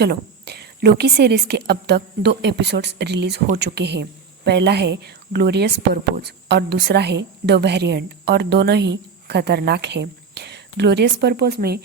चलो, Loki series के अब तक 2 एपिसोड्स रिलीज हो चुके हैं। पहला है ग्लोरियस पर्पस और दूसरा है द वेरिएंट, और दोनों ही खतरनाक है। ग्लोरियस पर्पस में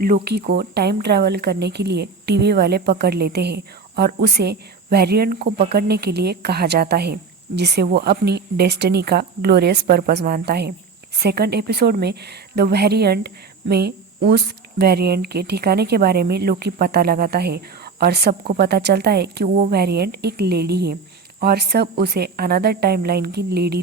लोकी को टाइम ट्रैवल करने के लिए टीवी वाले पकड़ लेते हैं और उसे वेरिएंट को पकड़ने के लिए कहा जाता है, जिसे वो अपनी डेस्टिनी का ग्लोरियस पर्पस मानता है। सेकंड एपिसोड में द वेरिएंट में उस वेरिएंट के ठिकाने के बारे में लोकी पता लगाता है और सबको पता चलता है कि वो वेरिएंट एक लेडी है और सब उसे अनदर टाइमलाइन की लेडी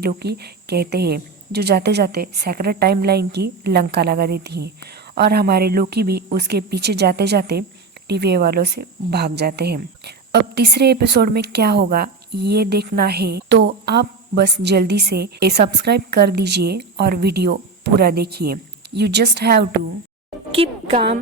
लोकी कहते हैं, जो जाते जाते सेक्रेट टाइमलाइन की लंका लगा देती है। और हमारे लोकी भी उसके पीछे जाते जाते टीवी वालों से भाग जाते हैं। अब तीसरे एपिसोड में क्या होगा ये देखना है तो आप बस जल्दी से सब्सक्राइब कर दीजिए और वीडियो पूरा देखिए। You just have to Keep calm,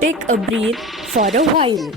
take a breath for a while.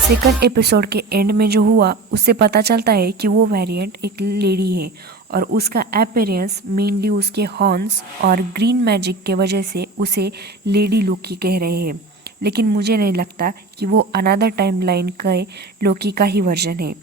Second episode के एंड में जो हुआ उससे पता चलता है कि वो वेरिएंट एक लेडी है और उसका अपीयरेंस मेनली उसके हॉर्न्स और ग्रीन मैजिक के वजह से उसे लेडी लोकी कह रहे हैं। लेकिन मुझे नहीं लगता कि वो अनदर टाइमलाइन के लोकी का ही वर्जन है।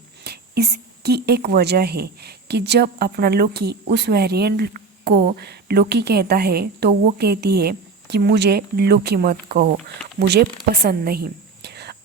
इसकी एक वजह है कि जब अपना लोकी उस वेरिएंट को लोकी कहता है तो वो कहती है कि मुझे लोकी मत कहो, मुझे पसंद नहीं।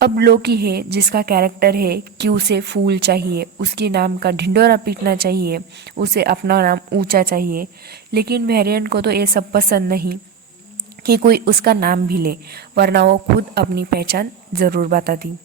अब लोकी है जिसका कैरेक्टर है कि उसे फूल चाहिए, उसके नाम का ढिंडोरा पीटना चाहिए, उसे अपना नाम ऊंचा चाहिए। लेकिन वेरिएंट को तो ये सब पसंद नहीं कि कोई उसका नाम भी ले, वरना वो खुद अपनी पहचान ज़रूर बताती।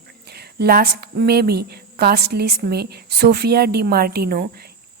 लास्ट में भी कास्ट लिस्ट में सोफिया डी मार्टिनो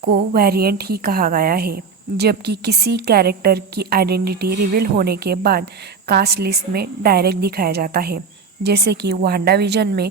को वेरिएंट ही कहा गया है, जबकि किसी कैरेक्टर की आइडेंटिटी रिवील होने के बाद कास्ट लिस्ट में डायरेक्ट दिखाया जाता है। जैसे कि वांडाविजन में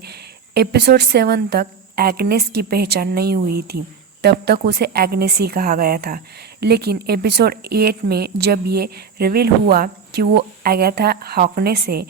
एपिसोड 7 तक एग्नेस की पहचान नहीं हुई थी, तब तक उसे एग्नेस ही कहा गया था। लेकिन एपिसोड 8 में जब ये रिवील हुआ कि वो एगाथा हार्कनेस है,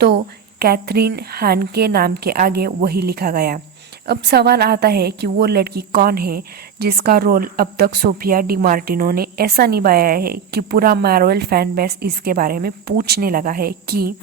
तो कैथरीन हान के नाम के आगे वही लिखा गया। अब सवाल आता है कि वो लड़की कौन है जिसका रोल अब तक सोफिया डी मार्टिनो ने ऐसा निभाया है कि पूरा मार्वल फैन बेस इसके बारे में पूछने लगा है कि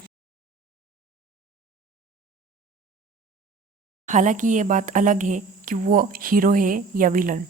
हालांकि ये बात अलग है कि वो हीरो है या विलन।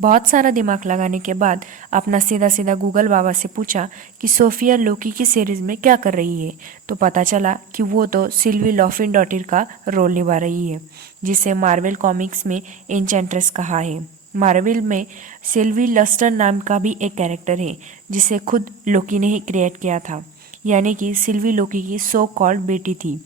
बहुत सारा दिमाग लगाने के बाद अपना सीधा सीधा गूगल बाबा से पूछा कि सोफिया लोकी की सीरीज में क्या कर रही है, तो पता चला कि वो तो सिल्वी लॉफिनडॉटर का रोल निभा रही है, जिसे मार्वल कॉमिक्स में एन्चेंट्रेस कहा है। मार्वल में सिल्वी लस्टर नाम का भी एक कैरेक्टर है जिसे खुद लोकी ने ही क्रिएट किया था, यानी कि सिल्वी लोकी की सो कॉल्ड बेटी थी।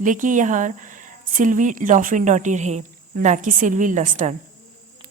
लेकिन यहाँ सिल्वी लॉफिनडॉटर है, ना कि सिल्वी लस्टर।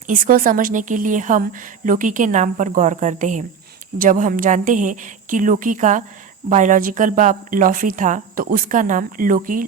इसको समझने के लिए हम लोकी के नाम पर गौर करते हैं। जब हम जानते हैं कि लोकी का बायोलॉजिकल बाप लॉफी था, तो उसका नाम लोकी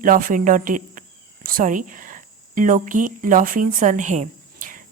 लॉफिनसन है।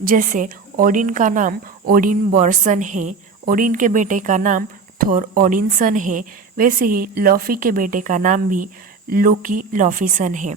जैसे ओडिन का नाम ओडिन बॉर्सन है, ओडिन के बेटे का नाम थोर ओडिनसन है, वैसे ही लॉफी के बेटे का नाम भी लोकी लॉफिसन है।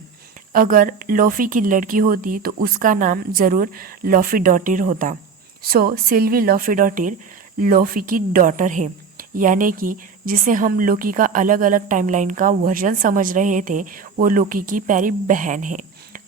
अगर लॉफी की लड़की होती तो उसका नाम ज़रूर लॉफिडॉटर होता। सो सिल्वी लॉफिडॉटर लॉफी की डॉटर है, यानी कि जिसे हम लोकी का अलग अलग टाइमलाइन का वर्जन समझ रहे थे, वो लोकी की प्यारी बहन है।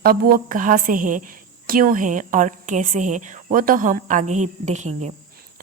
अब वो कहाँ से है, क्यों है और कैसे है, वो तो हम आगे ही देखेंगे।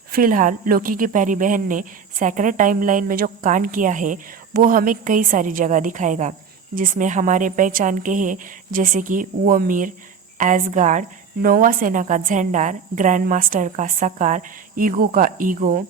फिलहाल लोकी की प्यारी बहन ने सेक्रेट टाइमलाइन में जो कांड किया है वो हमें कई सारी जगह दिखाएगा, जिसमें हमारे पहचान के हैं, जैसे कि वोमिर, एसगार्ड, नोवा सेना का झेंडार, ग्रैंड मास्टर का सकार, ईगो का ईगो,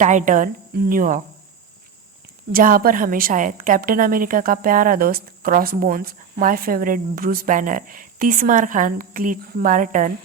टाइटन, न्यूयॉर्क, जहाँ पर हमें शायद कैप्टन अमेरिका का प्यारा दोस्त crossbones, my favourite Bruce banner, तीसमार Khan, Clint Barton,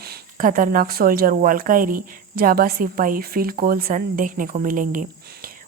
खतरनाक सोल्जर वॉलकायरी, जाबा सिपाही फिल कोल्सन देखने को मिलेंगे।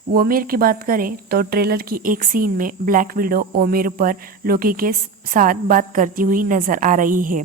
वोमिर की बात करें तो ट्रेलर की एक सीन में ब्लैक विडो ओमिर पर लोकी के साथ बात करती हुई नजर आ रही है।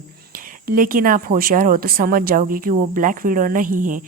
लेकिन आप होशियार हो तो समझ जाओगे कि वो ब्लैक विडो नहीं है,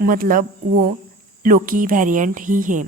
मतलब वो लोकी वेरिएंट ही है।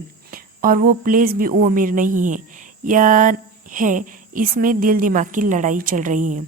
और वो प्लेस भी ओमिर नहीं है, या है इसमें दिल दिमाग की लड़ाई चल रही है।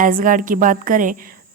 एसगार्ड की बात करें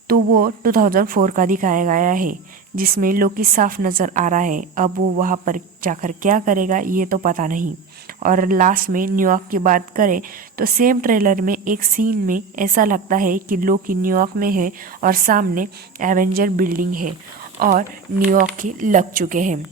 तो वो 2004 का दिखाया गया है, जिसमें लोकी साफ नज़र आ रहा है। अब वो वहाँ पर जाकर क्या करेगा ये तो पता नहीं। और लास्ट में न्यूयॉर्क की बात करें तो सेम ट्रेलर में एक सीन में ऐसा लगता है कि लोकी न्यूयॉर्क में है और सामने एवेंजर बिल्डिंग है और न्यूयॉर्क के लग चुके हैं।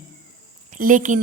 लेकिन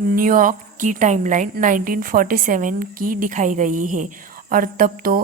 न्यूयॉर्क की टाइमलाइन 1947 की दिखाई गई है और तब तो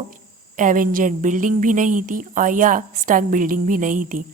एवेंजर बिल्डिंग भी नहीं थी और या स्टार्क बिल्डिंग भी नहीं थी।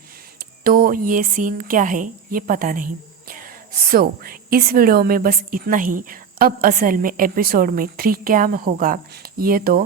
तो ये सीन क्या है ये पता नहीं। इस वीडियो में बस इतना ही। अब असल में एपिसोड में 3 क्या होगा ये तो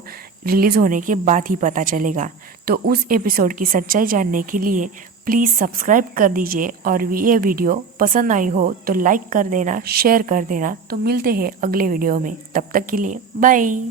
रिलीज़ होने के बाद ही पता चलेगा। तो उस एपिसोड की सच्चाई जानने के लिए प्लीज़ सब्सक्राइब कर दीजिए और ये वीडियो पसंद आई हो तो लाइक कर देना, शेयर कर देना। तो मिलते हैं अगले वीडियो में, तब तक के लिए बाय।